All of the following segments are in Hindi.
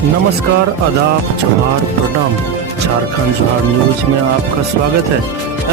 नमस्कार, आदाब, जोहार, प्रणाम। झारखंड जोहार न्यूज में आपका स्वागत है।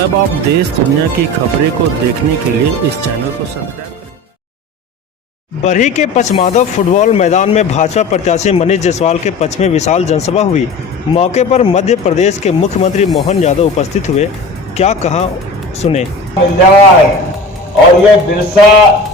अब आप देश दुनिया की खबरें को देखने के लिए इस चैनल को सब्सक्राइब करें। बरही के पचमाधव फुटबॉल मैदान में भाजपा प्रत्याशी मनीष जायसवाल के पक्ष में विशाल जनसभा हुई। मौके पर मध्य प्रदेश के मुख्यमंत्री मोहन यादव उपस्थित हुए। क्या कहा, सुने। मिल जाए और ये बिरसा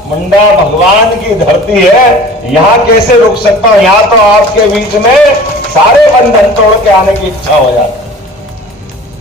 मुंडा भगवान की धरती है, यहाँ कैसे रुक सकता हूँ। यहाँ तो आपके बीच में सारे बंधन तोड़ के आने की इच्छा हो जाती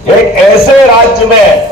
है। एक ऐसे राज्य में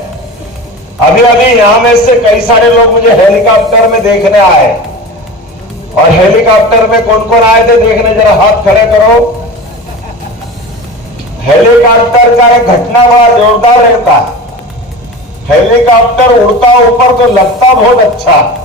अभी यहाँ में से कई सारे लोग मुझे हेलीकॉप्टर में देखने आए, और हेलीकॉप्टर में कौन कौन आए थे देखने, जरा हाथ खड़े करो। हेलीकॉप्टर का एक घटना बड़ा जोरदार रहता है। हेलीकॉप्टर उड़ता ऊपर तो लगता बहुत अच्छा,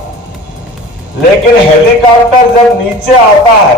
लेकिन हेलीकॉप्टर जब नीचे आता है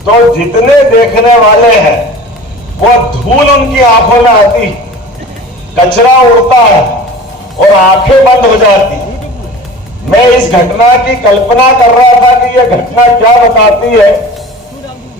तो जितने देखने वाले हैं वो धूल उनकी आंखों में आती, कचरा उड़ता है और आंखें बंद हो जाती। मैं इस घटना की कल्पना कर रहा था कि यह घटना क्या बताती है।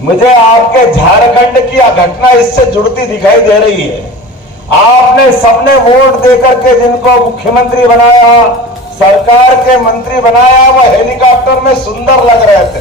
मुझे आपके झारखंड की घटना इससे जुड़ती दिखाई दे रही है। आपने सबने वोट देकर के जिनको मुख्यमंत्री बनाया, सरकार के मंत्री बनाया, वो हेलीकॉप्टर में सुंदर लग रहे थे,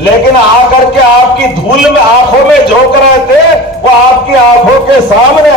लेकिन आकर के आपकी धूल में आंखों में झोंक रहे थे। वो आपकी आंखों के सामने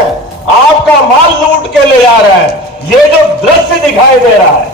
आपका माल लूट के ले जा रहे हैं। ये जो दृश्य दिखाई दे रहा है,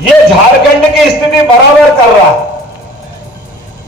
ये झारखंड की स्थिति बराबर कर रहा है।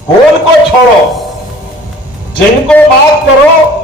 कौन को छोड़ो, जिनको बात करो।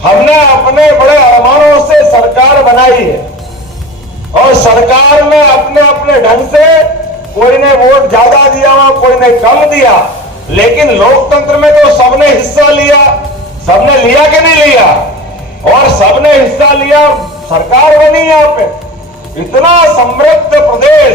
हमने अपने बड़े अरमानों से सरकार बनाई है, और सरकार में अपने अपने ढंग से कोई ने वोट ज्यादा दिया, कोई ने कम दिया, लेकिन लोकतंत्र में तो सबने हिस्सा लिया। सबने लिया कि नहीं लिया? और सबने हिस्सा लिया, सरकार बनी। यहाँ पे इतना समृद्ध प्रदेश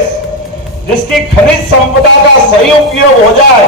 जिसकी खनिज संपदा का सही उपयोग हो जाए,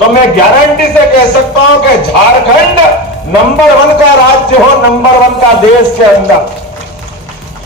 तो मैं गारंटी से कह सकता हूं कि झारखंड नंबर 1 का राज्य हो, नंबर 1 का देश के अंदर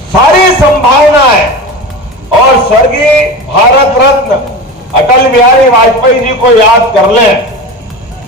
सारी संभावनाएं। और स्वर्गीय भारत रत्न अटल बिहारी वाजपेयी जी को याद कर लें।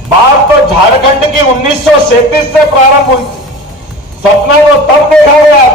बात तो झारखंड की 1937 से प्रारंभ हुई थी। सपना तो तब देखा गया,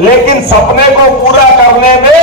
लेकिन सपने को पूरा करने में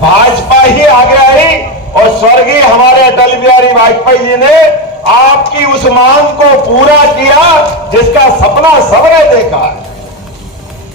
भाजपा ही आगे आई, और स्वर्गीय हमारे अटल बिहारी वाजपेयी जी ने आपकी उस मांग को पूरा किया जिसका सपना सबने देखा है।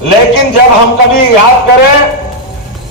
लेकिन जब हम कभी याद करें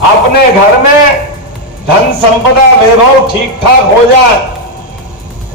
अपने घर में धन संपदा वैभव ठीक ठाक हो जाए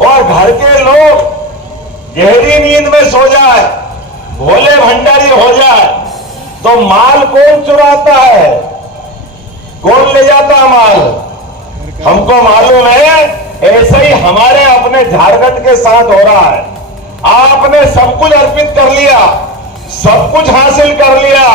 और घर के लोग गहरी नींद में सो जाए, भोले भंडारी हो जाए, तो माल कौन चुराता है, कौन ले जाता माल? हमको मालूम है। ऐसे ही हमारे अपने झारखंड के साथ हो रहा है। आपने सब कुछ अर्पित कर लिया, सब कुछ हासिल कर लिया,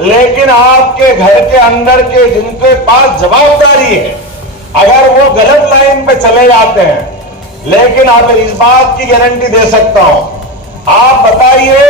लेकिन आपके घर के अंदर के जिनके पास जवाबदारी है, अगर वो गलत लाइन पे चले जाते हैं। लेकिन आप इस बात की गारंटी दे सकता हूं, आप बताइए,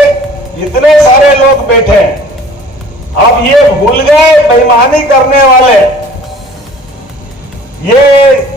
इतने सारे लोग बैठे हैं, अब ये भूल गए बेईमानी करने वाले, ये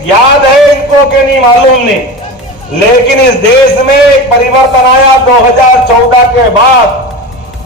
याद है इनको कि नहीं मालूम नहीं, लेकिन इस देश में एक परिवर्तन आया 2014 के बाद,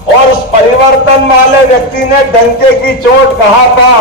और उस परिवर्तन वाले व्यक्ति ने डंके की चोट कहा था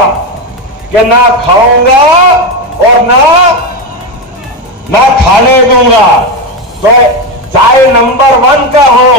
कि ना खाऊंगा और ना खाने दूंगा। तो चाहे नंबर 1 का हो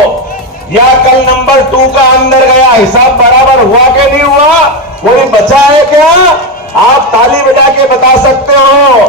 या कल नंबर 2 का अंदर गया, हिसाब बराबर हुआ कि नहीं हुआ? कोई बचा है क्या? आप ताली बजा के बता सकते हो।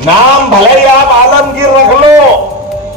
नाम भले ही आप आलमगीर रख लो,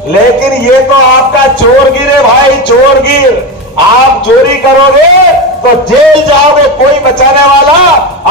लेकिन ये तो आपका चोरगिर है भाई, चोरगिर। आप चोरी करोगे तो जेल जाओगे, कोई बचाने वाला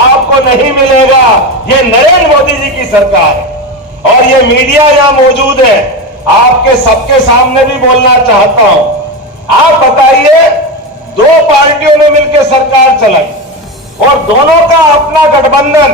आपको नहीं मिलेगा। ये नरेंद्र मोदी जी की सरकार है, और ये मीडिया यहां मौजूद है, आपके सबके सामने भी बोलना चाहता हूं। आप बताइए, 2 पार्टियों ने मिलकर सरकार चलाई और दोनों का अपना गठबंधन।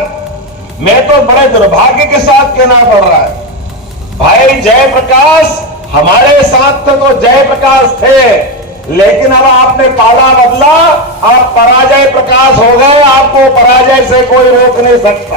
मैं तो बड़े दुर्भाग्य के साथ कहना पड़ रहा है, भाई जयप्रकाश हमारे साथ थे तो जयप्रकाश थे, लेकिन अब आपने पाला बदला, आप पराजय प्रकाश हो गए। आपको पराजय से कोई रोक नहीं सकता।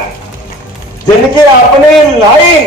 जिनकी अपनी लाइन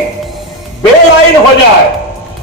बेलाइन हो जाए,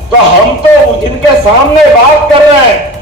तो हम तो जिनके सामने बात कर रहे हैं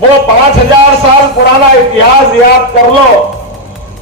वो 5000 साल पुराना इतिहास याद कर लो।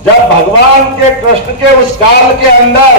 जब भगवान के कृष्ण के उस काल के अंदर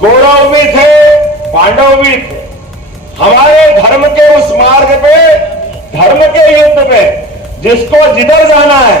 कौरव भी थे, पांडव भी थे। हमारे धर्म के उस मार्ग पे, धर्म के युद्ध में जिसको जिधर जाना है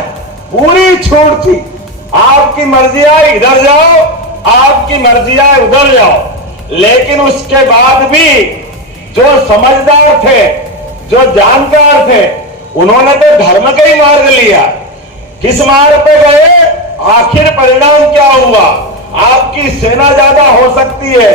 पूरी छूट थी। आपकी मर्जी आए इधर जाओ, आपकी मर्जी आए उधर जाओ। लेकिन उसके बाद भी जो समझदार थे, जो जानकार थे, उन्होंने तो धर्म का ही मार्ग लिया। किस मार्ग पे गए, आखिर परिणाम क्या हुआ? आपकी सेना ज्यादा हो सकती है,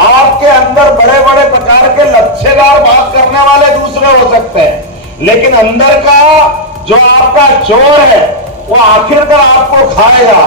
आपके अंदर बड़े बड़े प्रकार के लच्छेदार बात करने वाले दूसरे हो सकते हैं, लेकिन अंदर का जो आपका चोर है वो आखिरकार आपको खाएगा।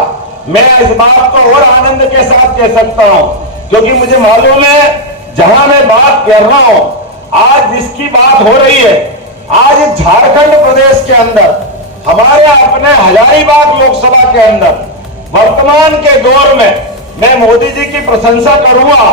मैं इस बात को और आनंद के साथ कह सकता हूं, क्योंकि मुझे मालूम है जहां मैं बात कर रहा हूं, आज जिसकी बात हो रही है, आज झारखंड प्रदेश के अंदर, हमारे अपने हजारीबाग लोकसभा के अंदर वर्तमान के दौर में मैं मोदी जी की प्रशंसा करूंगा,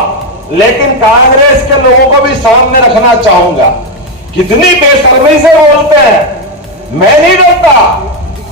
लेकिन कांग्रेस के लोगों को भी सामने रखना चाहूंगा। कितनी बेशर्मी से बोलते हैं। मैं नहीं डरता,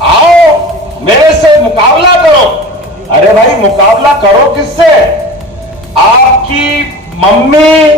आओ मेरे से मुकाबला करो। अरे भाई मुकाबला करो किससे? आपकी मम्मी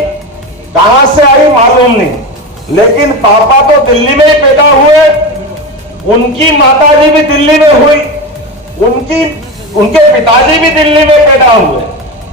कहां से आई मालूम नहीं, लेकिन पापा तो दिल्ली में ही पैदा हुए, उनकी माताजी भी दिल्ली में हुई, उनके पिताजी भी दिल्ली में पैदा हुए।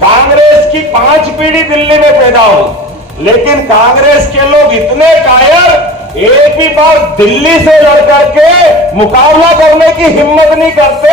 कांग्रेस की 5 पीढ़ी दिल्ली में पैदा हुई, लेकिन कांग्रेस के लोग इतने कायर, एक भी बार दिल्ली से लड़ करके मुकाबला करने की हिम्मत नहीं करते।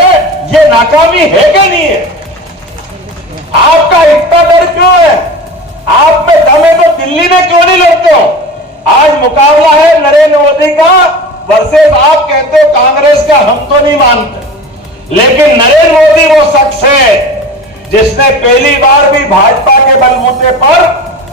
ये नाकामी है क्या नहीं है? आपका इतना डर क्यों है? आप में दम है तो दिल्ली में क्यों नहीं लड़ते हो? आज मुकाबला है नरेंद्र मोदी का वर्सेस आप कहते हो कांग्रेस का। हम तो नहीं मानते, लेकिन नरेंद्र मोदी वो शख्स है जिसने पहली बार भी भाजपा के बलबूते पर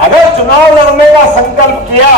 अगर चुनाव लड़ने का संकल्प किया,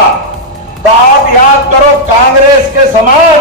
तो आप याद करो कांग्रेस के समान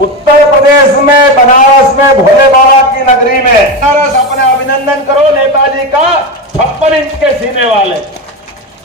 उत्तर प्रदेश में, बनारस में, भोले बाबा की नगरी में, बनारस अपने अभिनंदन करो नेताजी का 56 इंच के सीने वाले।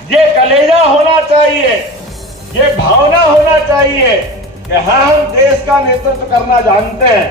ये कलेजा होना चाहिए, ये भावना होना चाहिए कि हाँ हम देश का नेतृत्व करना जानते हैं,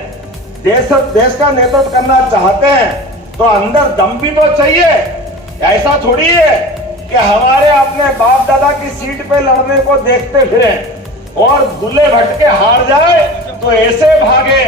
देश का नेतृत्व करना चाहते हैं, तो अंदर दम भी तो चाहिए। ऐसा थोड़ी है कि हमारे अपने बाप दादा की सीट पे लड़ने को देखते फिरे और दुल्ले भटके हार जाए तो ऐसे भागे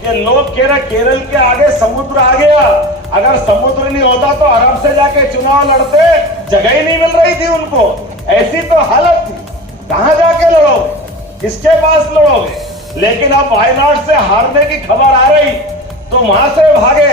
कि लोग कह रहे केरल के आगे समुद्र आ गया। अगर समुद्र नहीं होता तो अरब से जाके चुनाव लड़ते, जगह ही नहीं मिल रही थी उनको। ऐसी तो हालत थी, कहां जाके लड़ोगे, किसके पास लड़ोगे? लेकिन अब वायनाड से हारने की खबर आ रही तो वहां से भागे।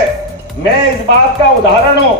मैं इस बात का उदाहरण हूं,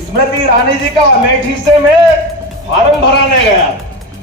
स्मृति ईरानी जी का अमेठी से मैं फार्म भराने गया,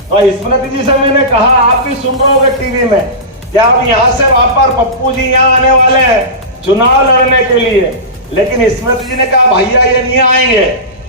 तो स्मृति जी से मैंने कहा, आप भी सुन रहे होंगे टीवी में, क्या आप यहाँ से वापस पप्पू जी यहाँ आने वाले हैं चुनाव लड़ने के लिए? लेकिन स्मृति जी ने कहा भैया ये नहीं आएंगे।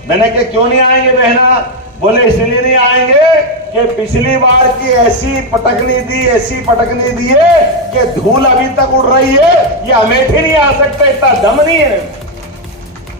मैंने कहा क्यों नहीं आएंगे बहना? बोले इसलिए नहीं आएंगे कि पिछली बार की ऐसी पटकनी दी है कि धूल अभी तक उड़ रही है, ये अमेठी नहीं आ सकते, इतना दम नहीं है।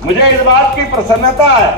मुझे इस बात की प्रसन्नता है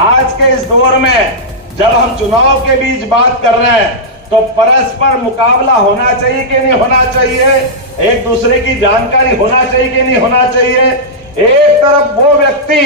आज के इस दौर में जब हम चुनाव के बीच बात कर रहे हैं, तो परस्पर मुकाबला होना चाहिए कि नहीं होना चाहिए, एक दूसरे की जानकारी होना चाहिए कि नहीं होना चाहिए। एक तरफ वो व्यक्ति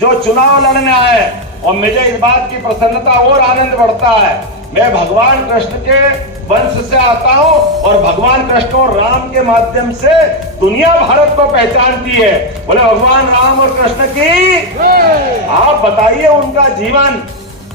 जो चुनाव लड़ने आए, और मुझे इस बात की प्रसन्नता और आनंद बढ़ता है, मैं भगवान कृष्ण के वंश से आता हूं और भगवान कृष्ण और राम के माध्यम से दुनिया भारत को पहचानती है। बोले भगवान राम और कृष्ण की। आप बताइए उनका जीवन,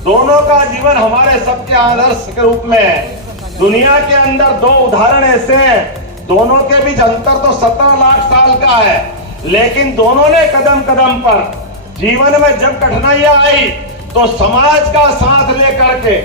दोनों का जीवन हमारे सबके आदर्श के रूप में है। दुनिया के अंदर 2 उदाहरण ऐसे हैं, दोनों के बीच अंतर तो 17 लाख साल का है, लेकिन दोनों ने कदम कदम पर जीवन में जब कठिनाइयां आई तो समाज का साथ लेकर के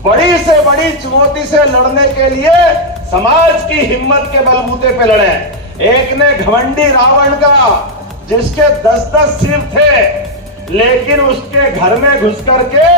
बड़ी से बड़ी चुनौती से लड़ने के लिए समाज की हिम्मत के बलबूते पे लड़े। एक ने घमंडी रावण का, जिसके 10-10 सिर थे, लेकिन उसके घर में घुस करके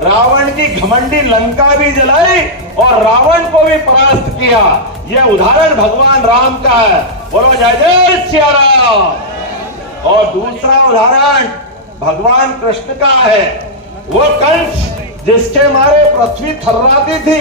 रावण की घमंडी लंका भी जलाई और रावण को भी परास्त किया। यह उदाहरण भगवान राम का है। बोलो जय जय सिया राम। और दूसरा उदाहरण भगवान कृष्ण का है। वो कंस जिसके मारे पृथ्वी थर्राती थी,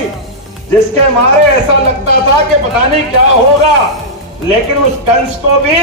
जिसके मारे ऐसा लगता था कि पता नहीं क्या होगा, लेकिन उस कंस को भी,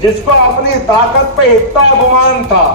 जिसको अपनी ताकत पे इतना गुमान था,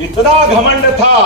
इतना घमंड था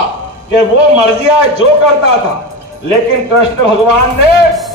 कि वो मर्जियां जो करता था, लेकिन कृष्ण भगवान ने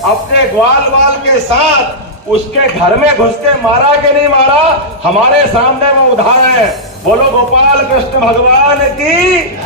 अपने ग्वाल बाल के साथ उसके घर में घुस के मारा कि नहीं मारा, हमारे सामने वो उदाहरण है। बोलो गोपाल कृष्ण भगवान की।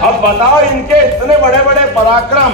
अब बताओ, इनके इतने बड़े बड़े पराक्रम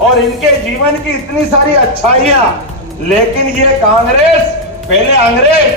और इनके जीवन की इतनी सारी अच्छाइयां, लेकिन ये कांग्रेस, पहले अंग्रेज,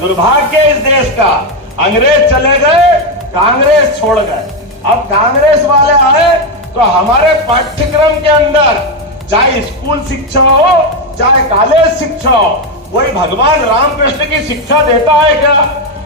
दुर्भाग्य इस देश का, अंग्रेज चले गए, कांग्रेस छोड़ गए। अब कांग्रेस वाले आए तो हमारे पाठ्यक्रम के अंदर चाहे स्कूल शिक्षा हो, चाहे कॉलेज शिक्षा हो, कोई भगवान रामकृष्ण की शिक्षा देता है क्या?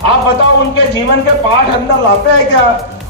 आप बताओ, उनके जीवन के पाठ अंदर लाते हैं क्या?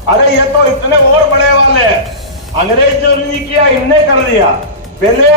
अरे ये तो इतने और बड़े वाले हैं, अंग्रेज जो नहीं किया इनने कर दिया। पहले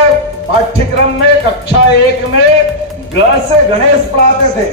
पाठ्यक्रम में कक्षा 1 में ग से गणेश पढ़ाते थे,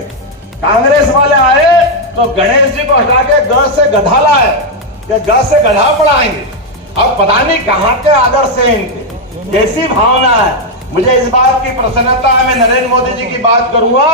कांग्रेस वाले आए तो गणेश जी को हटा के ग से गधा लाए, या ग से गधा पढ़ाएंगे। अब पता नहीं कहां के आदर्श है इनके, कैसी भावना है। मुझे इस बात की प्रसन्नता है, मैं नरेंद्र मोदी जी की बात करूंगा,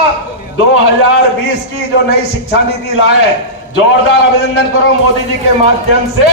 2020 की जो नई शिक्षा नीति लाए, जोरदार अभिनंदन करो मोदी जी के माध्यम से।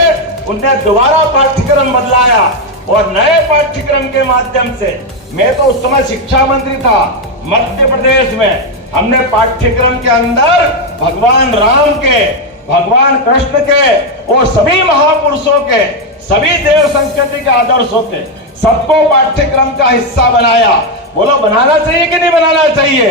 उनने दोबारा पाठ्यक्रम बदलाया और नए पाठ्यक्रम के माध्यम से, मैं तो उस समय शिक्षा मंत्री था मध्य प्रदेश में, हमने पाठ्यक्रम के अंदर भगवान राम के, भगवान कृष्ण के और सभी महापुरुषों के, सभी देव संस्कृति के आदर्शों के, सबको पाठ्यक्रम का हिस्सा बनाया। बोलो बनाना चाहिए कि नहीं बनाना चाहिए?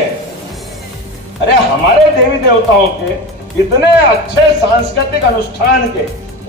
अरे हमारे देवी देवताओं के इतने अच्छे सांस्कृतिक अनुष्ठान के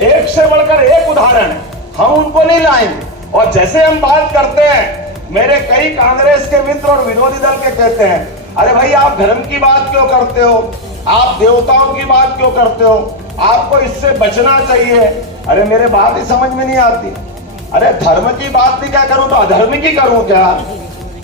एक से बढ़कर एक उदाहरण है, हम उनको नहीं लाएंगे। और जैसे हम बात करते हैं, मेरे कई कांग्रेस के मित्र और विरोधी दल के कहते हैं, अरे भाई आप धर्म की बात क्यों करते हो, आप देवताओं की बात क्यों करते हो, आपको इससे बचना चाहिए। अरे मेरे बात ही समझ में नहीं आती। अरे धर्म की बात भी क्या करूं तो अधर्म की करूं क्या?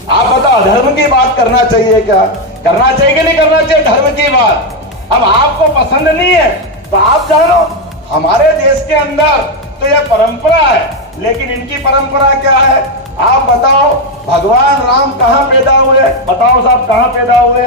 आप बताओ, अधर्म की बात करना चाहिए क्या? करना चाहिए कि नहीं करना चाहिए धर्म की बात? अब आपको पसंद नहीं है तो आप जानो, हमारे देश के अंदर तो यह परंपरा है, लेकिन इनकी परंपरा क्या है? आप बताओ, भगवान राम कहां पैदा हुए? बताओ साहब, कहां पैदा हुए?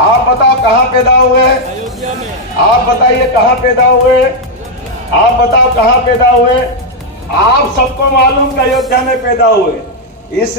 आप बताओ कहां पैदा हुए? आप बताइए कहां पैदा हुए? आप बताओ कहां पैदा हुए? आप सबको मालूम कि अयोध्या में पैदा हुए। इस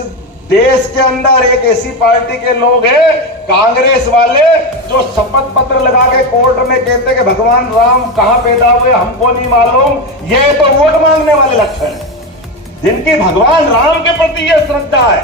देश के अंदर एक ऐसी पार्टी के लोग हैं, कांग्रेस वाले, जो शपथ पत्र लगा के कोर्ट में कहते कि भगवान राम कहां पैदा हुए हमको नहीं मालूम। ये तो वोट मांगने वाले लक्षण हैं, जिनकी भगवान राम के प्रति ये श्रद्धा है।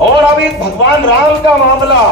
और अभी भगवान राम का मामला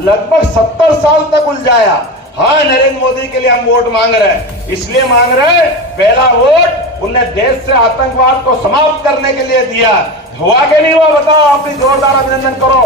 लगभग 70 साल तक उलझाया। हाँ, नरेंद्र मोदी के लिए हम वोट मांग रहे हैं, इसलिए मांग रहे हैं, पहला वोट उनने देश से आतंकवाद को समाप्त करने के लिए दिया। हुआ कि नहीं हुआ बताओ? अपनी जोरदार अभिनंदन करो।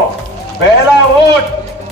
पहला वोट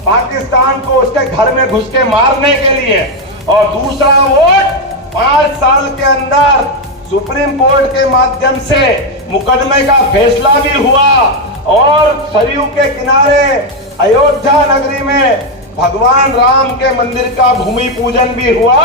पाकिस्तान को उसके घर में घुस के मारने के लिए, और दूसरा वोट 5 साल के अंदर सुप्रीम कोर्ट के माध्यम से मुकदमे का फैसला भी हुआ और सरयू के किनारे अयोध्या नगरी में भगवान राम के मंदिर का भूमि पूजन भी हुआ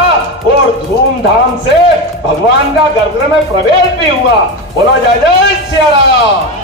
और धूमधाम से भगवान का गर्भगृह में प्रवेश भी हुआ। बोलो जय जय श्री राम।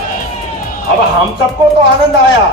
अब हम सबको तो आनंद आया,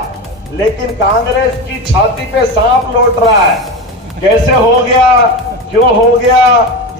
लेकिन कांग्रेस की छाती पे सांप लौट रहा है। कैसे हो गया, क्यों हो गया,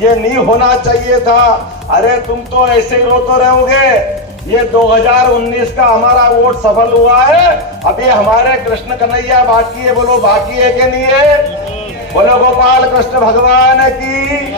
ये नहीं होना चाहिए था। अरे तुम तो ऐसे ही रोते रहोगे। ये 2019 का हमारा वोट सफल हुआ है, अब ये हमारे कृष्ण कन्हैया बाकी है। बोलो बाकी है कि नहीं है? बोलो गोपाल कृष्ण भगवान की।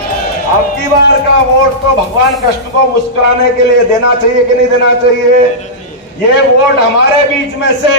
अब की बार का वोट तो भगवान कृष्ण को मुस्कुराने के लिए देना चाहिए कि नहीं देना चाहिए? ये वोट हमारे बीच में से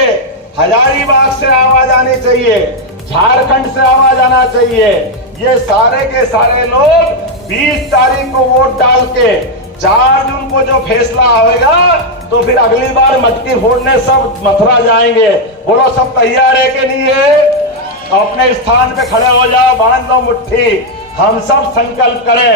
हजारीबाग से आवाज आनी चाहिए, झारखंड से आवाज आना चाहिए। ये सारे के सारे लोग 20 तारीख को वोट डाल के 4 जून को जो फैसला आएगा तो फिर अगली बार मटकी फोड़ने सब मथुरा जाएंगे। बोलो सब तैयार है कि नहीं है? अपने स्थान पे खड़े हो जाओ, बांध लो मुट्ठी। हम सब संकल्प करें,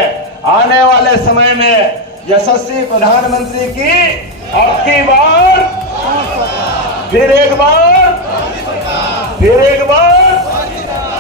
आने वाले समय में यशस्वी प्रधानमंत्री की अब की बार, फिर एक बार, फिर एक बार।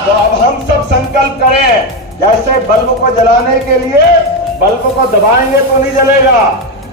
तो अब हम सब संकल्प करें, जैसे बल्ब को जलाने के लिए बल्ब को दबाएंगे तो नहीं जलेगा,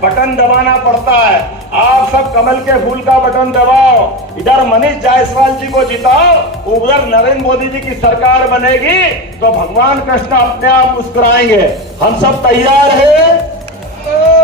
बटन दबाना पड़ता है। आप सब कमल के फूल का बटन दबाओ, इधर मनीष जायसवाल जी को जिताओ, उधर नरेंद्र मोदी जी की सरकार बनेगी तो भगवान कृष्ण अपने आप मुस्कुराएंगे। हम सब तैयार हैं?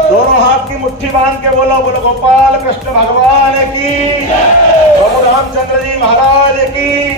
दोनों हाथ की मुट्ठी बांध के बोलो, बोलो गोपाल कृष्ण भगवान की, प्रभु रामचंद्र जी महाराज की,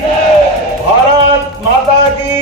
भारत माता की।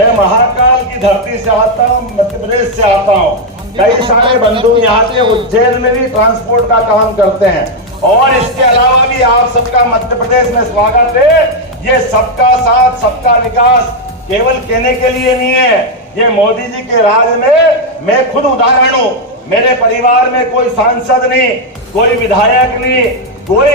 मैं महाकाल की धरती से आता हूँ, मध्य प्रदेश से आता हूँ। कई सारे बंधु यहाँ के उज्जैन में भी ट्रांसपोर्ट का काम करते हैं और इसके अलावा भी आप सबका मध्य प्रदेश में स्वागत है। ये सबका साथ सबका विकास केवल कहने के लिए नहीं है, ये मोदी जी के राज में मैं खुद उदाहरण हूँ। मेरे परिवार में कोई सांसद नहीं, कोई विधायक नहीं, कोई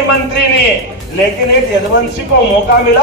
मंत्री नहीं, लेकिन एक यदुवंशी को मौका मिला,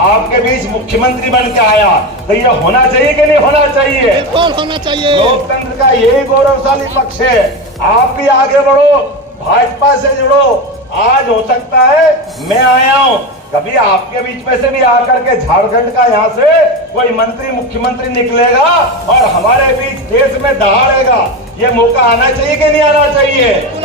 आपके बीच मुख्यमंत्री बन के आया। तो ये होना चाहिए कि नहीं होना चाहिए? बिल्कुल होना चाहिए। लोकतंत्र का यही गौरवशाली पक्ष है। आप भी आगे बढ़ो, भाजपा से जुड़ो। आज हो सकता है मैं आया हूँ, कभी आपके बीच में से भी आकर के झारखंड का यहाँ से कोई मंत्री मुख्यमंत्री निकलेगा और हमारे बीच देश में दहाड़ेगा। ये मौका आना चाहिए कि नहीं आना चाहिए? बिल्कुल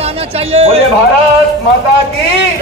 आना चाहिए। बोलिए भारत माता की।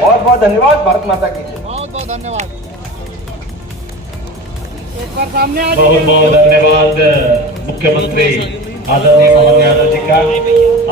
बहुत बहुत धन्यवाद। भारत माता की जय। बहुत बहुत धन्यवाद। एक बार सामने आ बहुत बहुत धन्यवाद मुख्यमंत्री आदरणीय मोहन यादव जी का।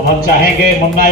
अब हम चाहेंगे मुन्ना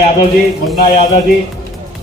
यादव जी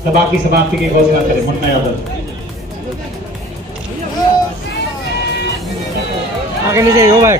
सभा की समाप्ति की घोषणा करें। मुन्ना यादव आगे नीचे हो भाई।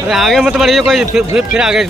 अरे आगे मत बढ़िए, कोई फिर आगे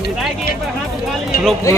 लोग मोहन।